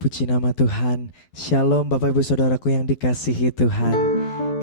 Puji nama Tuhan. Shalom Bapak Ibu Saudaraku yang dikasihi Tuhan.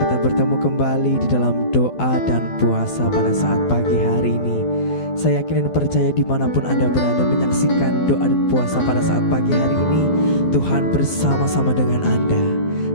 Kita bertemu kembali di dalam doa dan puasa pada saat pagi hari ini. Saya yakin dan percaya dimanapun Anda berada menyaksikan doa dan puasa pada saat pagi hari ini, Tuhan bersama-sama dengan Anda.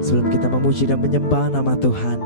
Sebelum kita memuji dan menyembah nama Tuhan,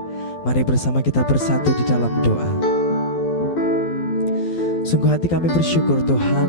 mari bersama kita bersatu di dalam doa. Sungguh hati kami bersyukur Tuhan,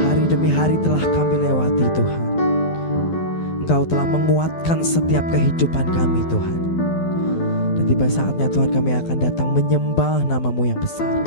hari demi hari telah kami lewati Tuhan. Engkau telah menguatkan setiap kehidupan kami Tuhan. Dan tiba saatnya Tuhan kami akan datang menyembah nama-Mu yang besar.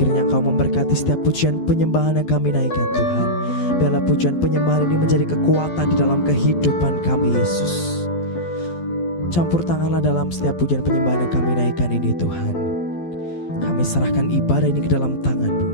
Kiranya Engkau memberkati setiap pujian penyembahan yang kami naikkan Tuhan. Biarlah pujian penyembahan ini menjadi kekuatan di dalam kehidupan kami Yesus. Campur tanganlah dalam setiap pujian penyembahan yang kami naikkan ini Tuhan. Kami serahkan ibadah ini ke dalam tangan-Mu.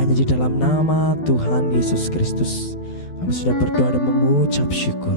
Hanya di dalam nama Tuhan Yesus Kristus kami sudah berdoa dan mengucap syukur.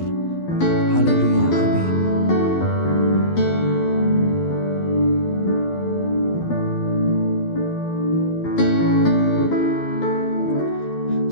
Haleluya, amin.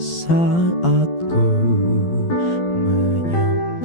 Saat ku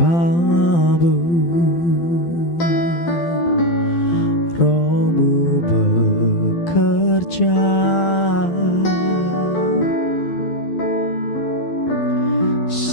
menyembah-Mu, Roh-Mu bekerja.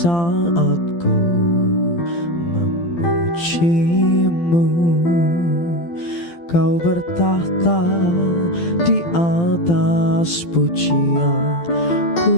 Saat ku memuji-Mu, Kau bertahta di atas pujian. Ku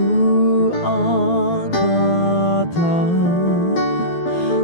angkat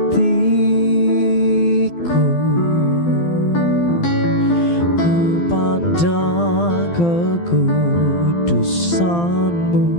hatiku, ku pandang kekudusan-Mu.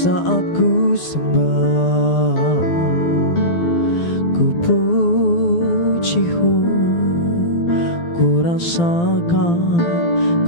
Saat ku sembah, ku puji-Mu, ku rasakan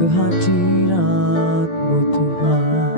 kehadirat-Mu Tuhan.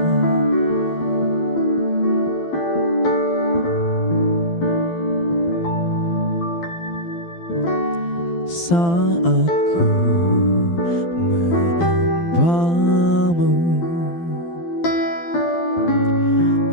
Saat ku menyembah-Mu,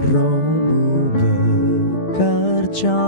Roh-Mu bekerja.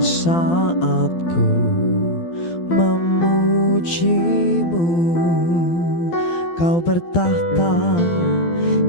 Saat ku memuji-Mu, Kau bertahta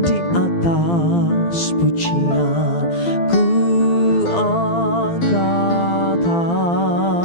di atas pujian. Ku angkat hatiku,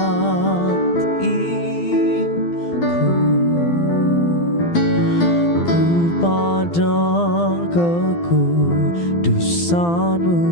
ku pandang kekudusan-Mu.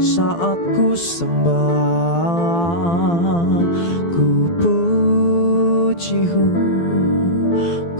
Saat ku sembah, ku puji-Mu,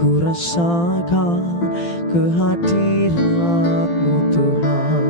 ku rasakan kehadirat-Mu Tuhan.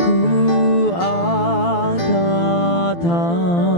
Ku angkat hatiku,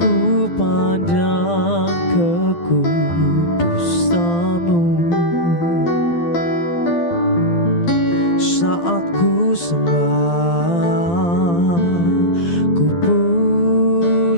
ku pandang kekudusan-Mu. Saat ku sembah, ku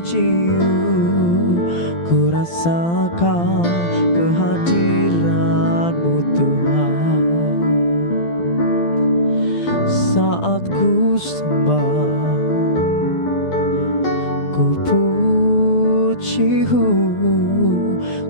puji-Mu, ku rasakan kehadirat-Mu Tuhan. Saat ku sembah, ku puji-Mu,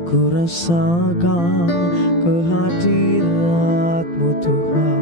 ku rasakan kehadirat-Mu Tuhan.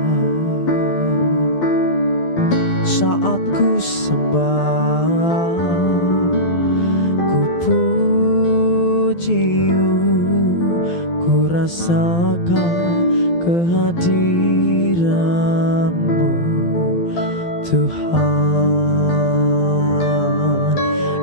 Saat ku sembah, ku puji-Mu, ku rasakan kehadirat-Mu Tuhan.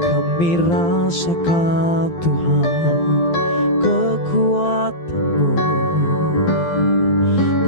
Kami rasakan Tuhan kekuatan-Mu,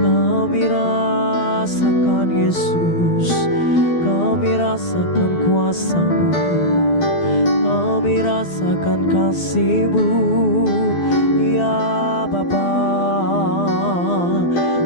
kami rasakan Yesus, kami rasakan kuasa-Mu, kami rasakan kasih-Mu, ya Bapa.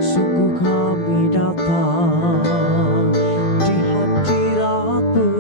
Sungguh kami datang di hadirat-Mu,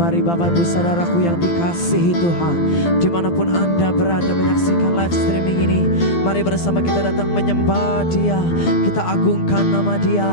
Mari Bapak Ibu Saudaraku yang dikasihi Tuhan, dimanapun Anda berada menyaksikan live streaming ini, mari bersama kita datang menyembah Dia, kita agungkan nama Dia,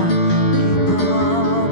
kita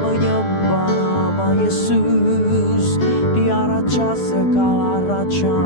menyembah nama Yesus, Dia Raja segala Raja.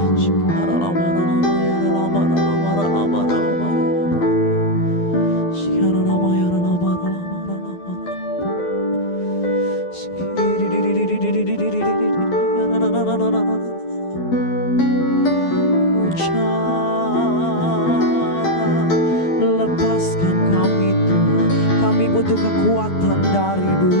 Lepaskan kami Tuhan, kami butuh kekuatan dari-Mu,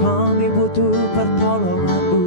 kami butuh pertolongan-Mu,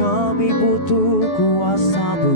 kami butuh kuasa-Mu.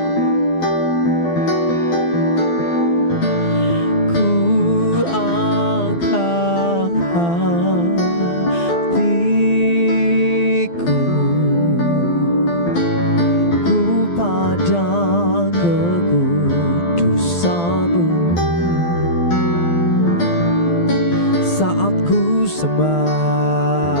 Saat ku sembah,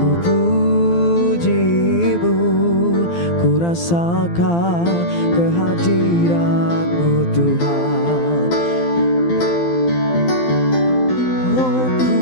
ku puji-Mu, ku rasakan kehadiran-Mu Tuhan. Oh, ku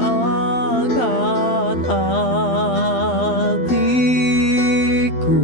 angkat hatiku,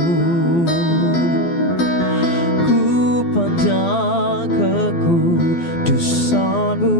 ku pandang kekudusan-Mu.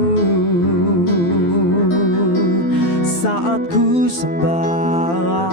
Saat ku sembah,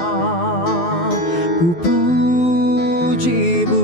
ku puji-Mu,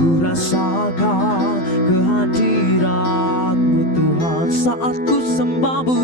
ku rasakan kehadiran-Mu Tuhan. Saat ku sembah-Mu,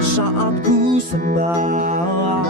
saat ku sembah,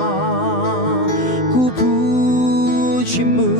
ku puji-Mu,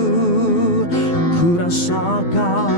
ku rasakan.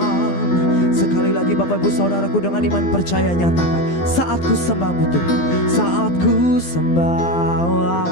Sekali lagi Bapak Ibu Saudaraku dengan iman percaya nyatakan, saat ku sembah-Mu Tuhan, saat ku sembah,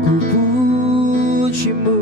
ku puji-Mu,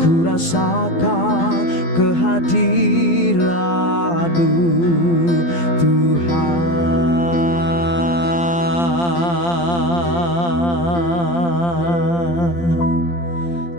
ku rasakan kehadiran-Mu Tuhan.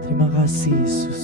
Terima kasih Yesus.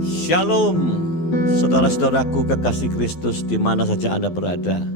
Shalom, saudara-saudaraku kekasih Kristus di mana saja Anda berada.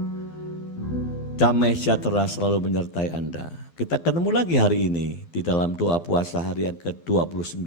Damai sejahtera selalu menyertai Anda. Kita ketemu lagi hari ini di dalam doa puasa harian ke-29.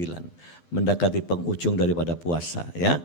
Mendekati penghujung daripada puasa ya.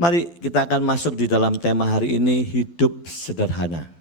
Mari kita akan masuk di dalam tema hari ini, hidup sederhana.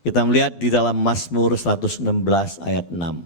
Kita melihat di dalam Mazmur 116 ayat 6.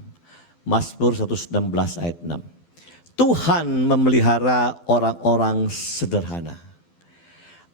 Mazmur 116 ayat 6. Tuhan memelihara orang-orang sederhana.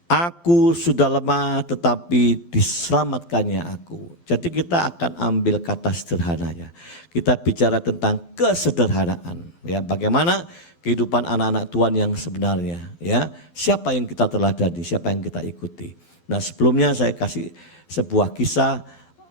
Aku sudah lemah tetapi diselamatkannya aku. Jadi kita akan ambil kata sederhananya. Kita bicara tentang kesederhanaan. Ya, bagaimana kehidupan anak-anak Tuhan yang sebenarnya. Ya, siapa yang kita teladani, siapa yang kita ikuti. Nah, sebelumnya saya kasih sebuah kisah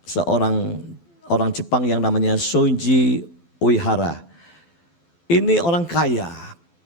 seorang orang Jepang yang namanya Soinji Uehara. Ini orang kaya,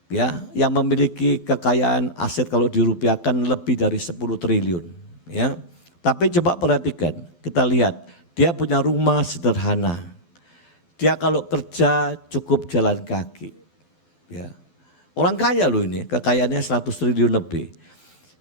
ya, yang memiliki kekayaan aset kalau dirupiahkan lebih dari 10 triliun. Ya. Tapi coba perhatikan, kita lihat, dia punya rumah sederhana. Dia kalau kerja cukup jalan kaki. Ya. Orang kaya loh ini, kekayaannya 100 triliun lebih.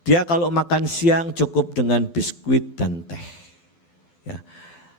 Dia kalau makan siang cukup dengan biskuit dan teh. Ya.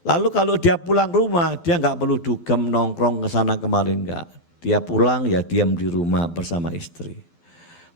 Lalu kalau dia pulang rumah, dia nggak perlu dugem nongkrong ke sana kemari, enggak. Dia pulang ya diam di rumah bersama istri.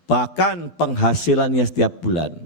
Bahkan penghasilannya setiap bulan,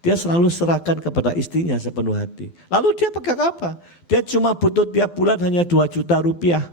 dia selalu serahkan kepada istrinya sepenuh hati. Lalu dia pegang apa? Dia cuma butuh tiap bulan hanya 2 juta rupiah.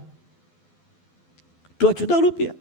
2 juta rupiah.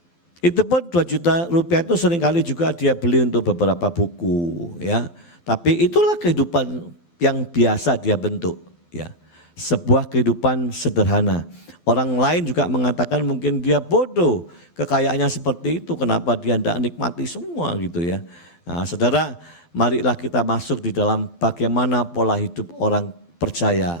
Itu pun 2 juta rupiah itu seringkali juga dia beli untuk beberapa buku. Ya. Tapi itulah kehidupan yang biasa dia bentuk. Ya. Sebuah kehidupan sederhana. Orang lain juga mengatakan mungkin dia bodoh, kekayaannya seperti itu, kenapa dia tidak nikmati semua gitu ya. Nah, saudara, marilah kita masuk di dalam bagaimana pola hidup orang percaya,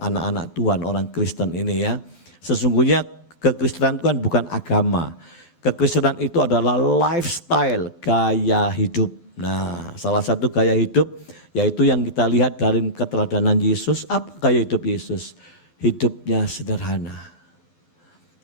anak-anak Tuhan, orang Kristen ini ya. Sesungguhnya kekristenan itu kan bukan agama. Kekristenan itu adalah lifestyle, gaya hidup. Nah, salah satu gaya hidup yaitu yang kita lihat dari keteladanan Yesus. Apa gaya hidup Yesus? Hidupnya sederhana.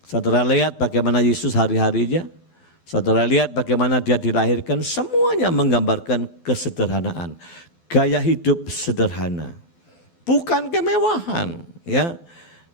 Saudara lihat bagaimana Yesus hari-harinya. Saudara lihat bagaimana dia dilahirkan. Semuanya menggambarkan kesederhanaan. Gaya hidup sederhana. Bukan kemewahan. Ya.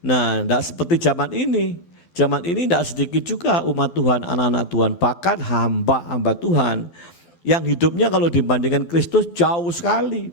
Nah, tidak seperti zaman ini. Zaman ini tidak sedikit juga umat Tuhan, anak-anak Tuhan. Bahkan hamba-hamba Tuhan. Yang hidupnya kalau dibandingkan Kristus jauh sekali.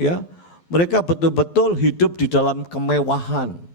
Ya. Mereka betul-betul hidup di dalam kemewahan.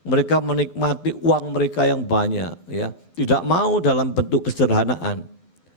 Mereka menikmati uang mereka yang banyak, ya. Tidak mau dalam bentuk kesederhanaan.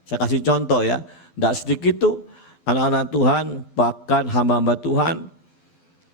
Saya kasih contoh ya, tidak sedikit tuh anak-anak Tuhan, bahkan hamba-hamba Tuhan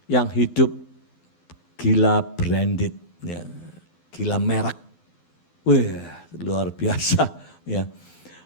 yang hidup gila branded, ya. Gila merek. Wih, luar biasa, ya.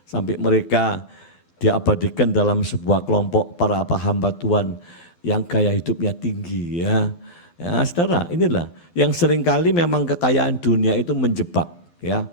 Sampai mereka diabadikan dalam sebuah kelompok para hamba Tuhan yang gaya hidupnya tinggi, ya. Ya, saudara, inilah yang seringkali memang kekayaan dunia itu menjebak, ya.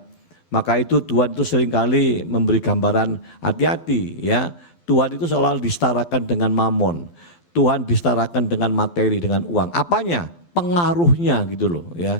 Maka itu Tuhan itu seringkali memberi gambaran hati-hati, ya. Tuhan itu selalu disetarakan dengan mamon. Tuhan disetarakan dengan materi, dengan uang. Apanya? Pengaruhnya gitu loh, ya.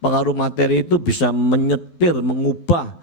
Pengaruh materi itu bisa menyetir, mengubah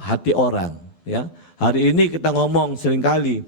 hati orang, ya. Hari ini kita ngomong seringkali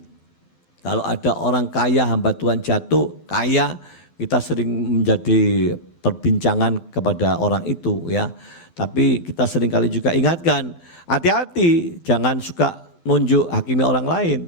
kalau ada orang kaya, hamba Tuhan jatuh, kaya, kita sering menjadi perbincangan kepada orang itu, ya. Tapi kita seringkali juga ingatkan, hati-hati, jangan suka nunjuk hakimi orang lain.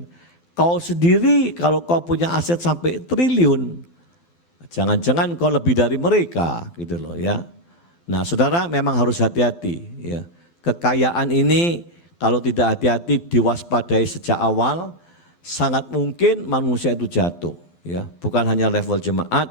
Kau sendiri kalau kau punya aset sampai triliun, jangan-jangan kau lebih dari mereka, gitu loh, ya. Nah, saudara memang harus hati-hati, ya. Kekayaan ini kalau tidak hati-hati, diwaspadai sejak awal, sangat mungkin manusia itu jatuh. Ya, bukan hanya level jemaat,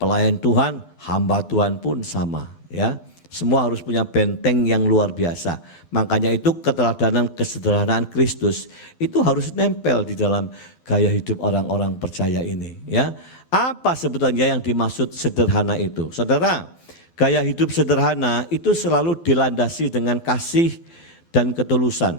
pelayan Tuhan, hamba Tuhan pun sama, ya. Semua harus punya benteng yang luar biasa. Makanya itu keteladanan kesederhanaan Kristus itu harus nempel di dalam gaya hidup orang-orang percaya ini, ya. Apa sebetulnya yang dimaksud sederhana itu? Saudara, gaya hidup sederhana itu selalu dilandasi dengan kasih dan ketulusan.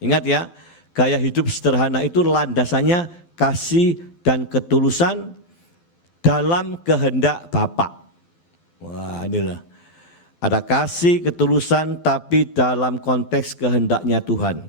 Ingat ya, gaya hidup sederhana itu landasannya kasih dan ketulusan dalam kehendak Bapa. Wah, inilah. Ada kasih, ketulusan, tapi dalam konteks kehendaknya Tuhan.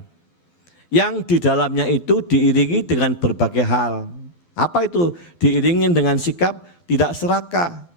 Yang di dalamnya itu diiringi dengan berbagai hal. Apa itu? Diiringi dengan sikap tidak serakah.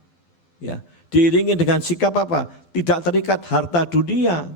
Ya. Diiringi dengan sikap apa? Tidak terikat harta dunia.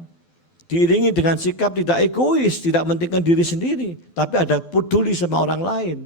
Diiringi dengan sikap tidak egois, tidak mementingkan diri sendiri, tapi ada peduli sama orang lain.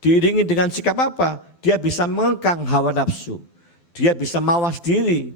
Diiringi dengan sikap apa? Dia bisa mengekang hawa nafsu. Dia bisa mawas diri,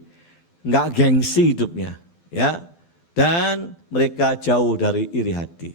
nggak gengsi hidupnya, ya. Dan mereka jauh dari iri hati.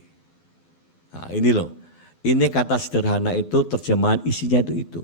Nah, ini loh. Ini kata sederhana itu terjemahan isinya itu.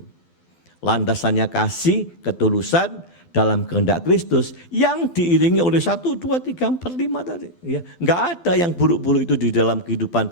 Landasannya kasih, ketulusan dalam kehendak Kristus yang diiringi oleh 1, 2, 3, 4, 5 tadi. Ya, nggak ada yang buruk-buruk itu di dalam kehidupan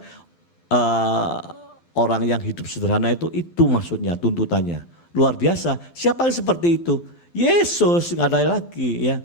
orang yang hidup sederhana itu maksudnya tuntutannya. Luar biasa. Siapa yang seperti itu? Yesus, nggak ada lagi, ya.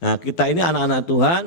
Nah, kita ini anak-anak Tuhan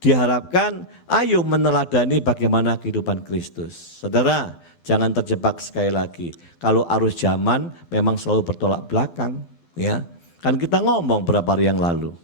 diharapkan ayo meneladani bagaimana kehidupan Kristus. Saudara, jangan terjebak sekali lagi. Kalau arus zaman memang selalu bertolak belakang, ya. Kan kita ngomong beberapa hari yang lalu,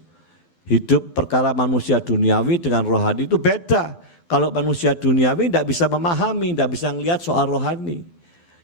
hidup perkara manusia duniawi dengan rohani itu beda. Kalau manusia duniawi tidak bisa memahami, tidak bisa melihat soal rohani.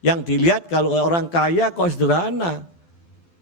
Yang dilihat kalau orang kaya kok sederhana,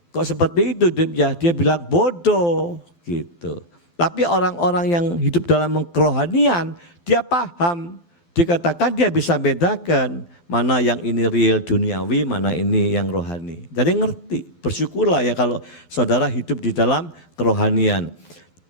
kok seperti itu dia bilang bodoh gitu. Tapi orang-orang yang hidup dalam kerohanian, dia paham, dikatakan dia bisa bedakan mana yang ini real duniawi, mana ini yang rohani. Jadi ngerti, bersyukurlah ya kalau saudara hidup di dalam kerohanian.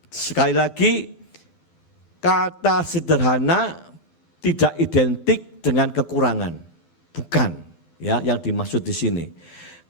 Sekali lagi, kata sederhana tidak identik dengan kekurangan. Bukan ya yang dimaksud di sini.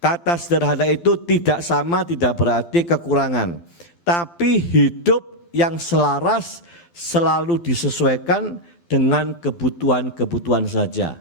Kata sederhana itu tidak sama, tidak berarti kekurangan. Tapi hidup yang selaras selalu disesuaikan dengan kebutuhan-kebutuhan saja.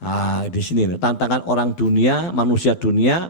Nah, di sini tantangan orang dunia, manusia dunia,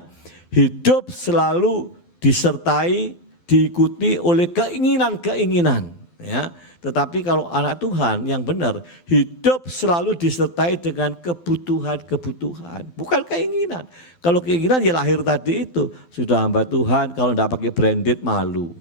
Hidup selalu disertai, diikuti oleh keinginan-keinginan. Ya. Tetapi kalau anak Tuhan yang benar, hidup selalu disertai dengan kebutuhan-kebutuhan, bukan keinginan. Kalau keinginan ya lahir tadi itu, sudah hamba Tuhan, kalau tidak pakai branded malu,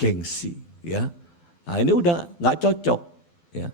gengsi. Ya. Nah ini udah nggak cocok. Ya.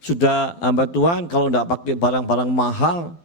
Sudah hamba Tuhan, kalau tidak pakai barang-barang mahal,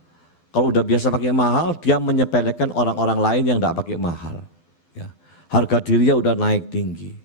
kalau udah biasa pakai mahal, dia menyepelekan orang-orang lain yang tidak pakai mahal. Ya. Harga dirinya udah naik tinggi.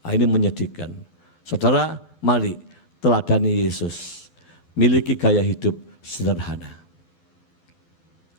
Nah, ini menyedihkan. Saudara, mari teladani Yesus, miliki gaya hidup sederhana.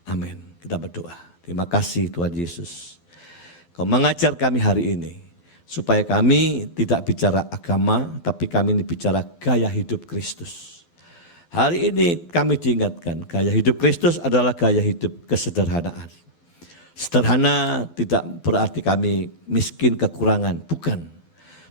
Amin. Kita berdoa. Terima kasih Tuhan Yesus. Kau mengajar kami hari ini, supaya kami tidak bicara agama, tapi kami ini bicara gaya hidup Kristus. Hari ini kami diingatkan, gaya hidup Kristus adalah gaya hidup kesederhanaan. Sederhana tidak berarti kami miskin kekurangan, bukan.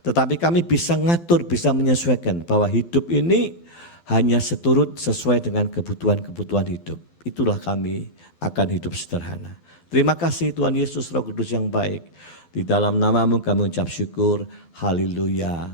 Tetapi kami bisa ngatur, bisa menyesuaikan bahwa hidup ini hanya seturut sesuai dengan kebutuhan-kebutuhan hidup. Itulah kami akan hidup sederhana. Terima kasih Tuhan Yesus Roh Kudus yang baik. Di dalam namamu kami ucap syukur. Haleluya.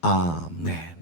Amin.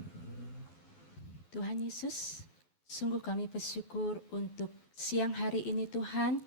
Tuhan Yesus, sungguh kami bersyukur untuk siang hari ini Tuhan.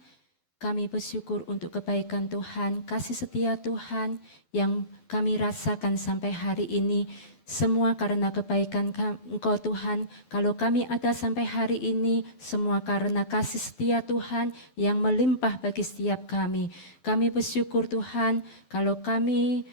Kami bersyukur untuk kebaikan Tuhan, kasih setia Tuhan yang kami rasakan sampai hari ini. Semua karena kebaikan Engkau Tuhan. Kalau kami ada sampai hari ini, semua karena kasih setia Tuhan yang melimpah bagi setiap kami. Kami bersyukur Tuhan, kalau kami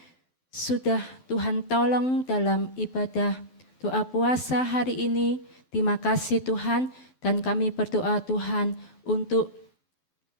sudah Tuhan tolong dalam ibadah doa puasa hari ini. Terima kasih Tuhan, dan kami berdoa Tuhan untuk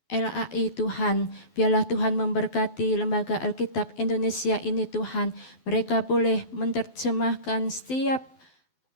LAI Tuhan, biarlah Tuhan memberkati Lembaga Alkitab Indonesia ini Tuhan. Mereka boleh menerjemahkan setiap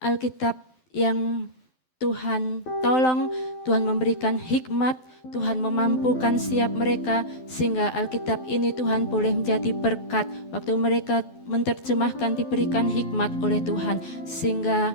Alkitab yang Tuhan tolong, Tuhan memberikan hikmat, Tuhan memampukan setiap mereka sehingga Alkitab ini Tuhan boleh menjadi berkat. Waktu mereka menerjemahkan diberikan hikmat oleh Tuhan sehingga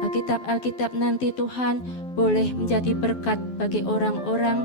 Alkitab nanti Tuhan boleh menjadi berkat bagi orang-orang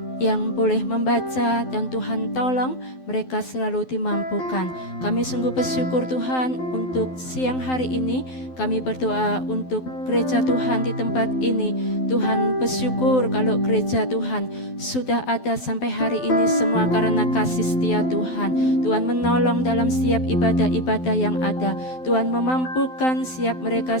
yang boleh membaca, dan Tuhan tolong mereka selalu dimampukan. Kami sungguh bersyukur Tuhan untuk siang hari ini. Kami berdoa untuk gereja Tuhan di tempat ini. Tuhan bersyukur kalau gereja Tuhan sudah ada sampai hari ini semua karena kasih setia Tuhan. Tuhan menolong dalam setiap ibadah-ibadah yang ada. Tuhan memampukan setiap mereka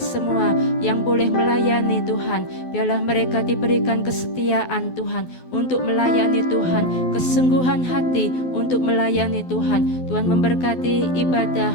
semua yang boleh melayani Tuhan. Biarlah mereka diberikan kesetiaan Tuhan untuk melayani Tuhan, kesungguhan hati untuk melayani Tuhan. Tuhan memberkati ibadah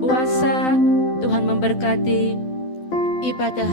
puasa, Tuhan memberkati ibadah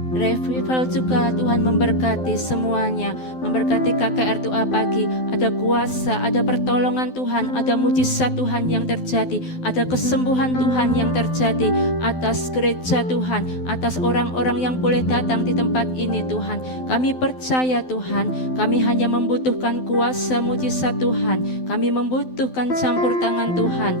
revival juga. Tuhan memberkati semuanya, memberkati KKR doa pagi. Ada kuasa, ada pertolongan Tuhan, ada mujizat Tuhan yang terjadi, ada kesembuhan Tuhan yang terjadi atas gereja Tuhan, atas orang-orang yang boleh datang di tempat ini Tuhan. Kami percaya Tuhan, kami hanya membutuhkan kuasa mujizat Tuhan, kami membutuhkan campur tangan Tuhan.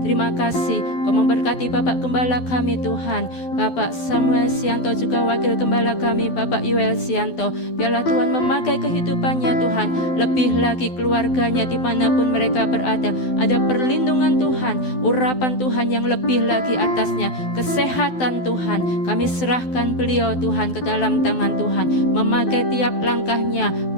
Terima kasih Kau memberkati Bapak Gembala kami Tuhan, Bapak Samuel Sianto, juga Wakil Gembala kami Bapak Yoel Sianto. Biarlah Tuhan memakai kehidupannya Tuhan, lebih lagi keluarganya dimanapun mereka berada. Ada perlindungan Tuhan, urapan Tuhan yang lebih lagi atasnya, kesehatan Tuhan. Kami serahkan beliau Tuhan ke dalam tangan Tuhan, memakai tiap langkahnya,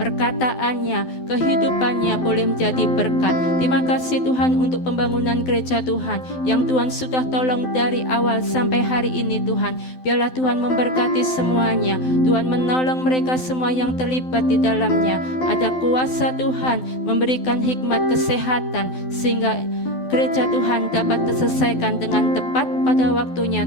perkataannya, kehidupannya boleh menjadi berkat. Terima kasih Tuhan untuk pembangunan gereja Tuhan yang Tuhan sudah tolong dari awal sampai hari ini Tuhan. Biarlah Tuhan memberkati semuanya, Tuhan menolong mereka semua yang terlibat di dalamnya. Ada kuasa Tuhan memberikan hikmat kesehatan sehingga gereja Tuhan dapat terselesaikan dengan tepat pada waktunya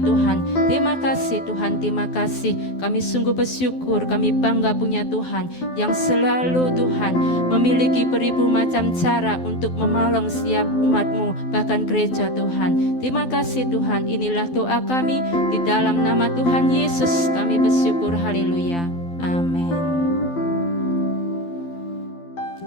Tuhan. Terima kasih Tuhan, terima kasih. Kami sungguh bersyukur, kami bangga punya Tuhan yang selalu Tuhan memiliki beribu macam cara untuk menolong setiap umat-Mu, bahkan gereja Tuhan. Terima kasih Tuhan, inilah doa kami di dalam nama Tuhan Yesus. Kami bersyukur, haleluya, amin.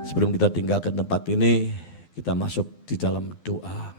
Sebelum kita tinggalkan tempat ini, kita masuk di dalam doa.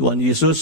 Tuhan Yesus,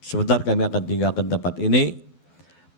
sebentar kami akan tinggalkan tempat ini.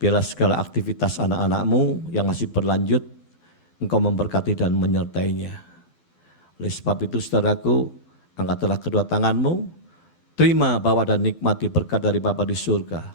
Biarlah segala aktivitas anak-anak-Mu yang masih berlanjut, Engkau memberkati dan menyertainya. Oleh sebab itu saudaraku, angkatlah kedua tanganmu, terima, bawa dan nikmati berkat dari Bapa di surga.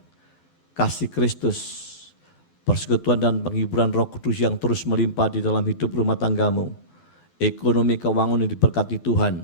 Kasih Kristus, persekutuan dan penghiburan Roh Kudus yang terus melimpah di dalam hidup rumah tanggamu. Ekonomi keuangan yang diberkati Tuhan.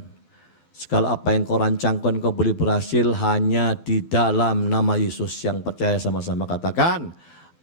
Segala apa yang kau rancangkan kau boleh berhasil hanya di dalam nama Yesus. Yang percaya sama-sama katakan,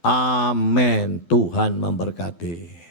amin. Tuhan memberkati.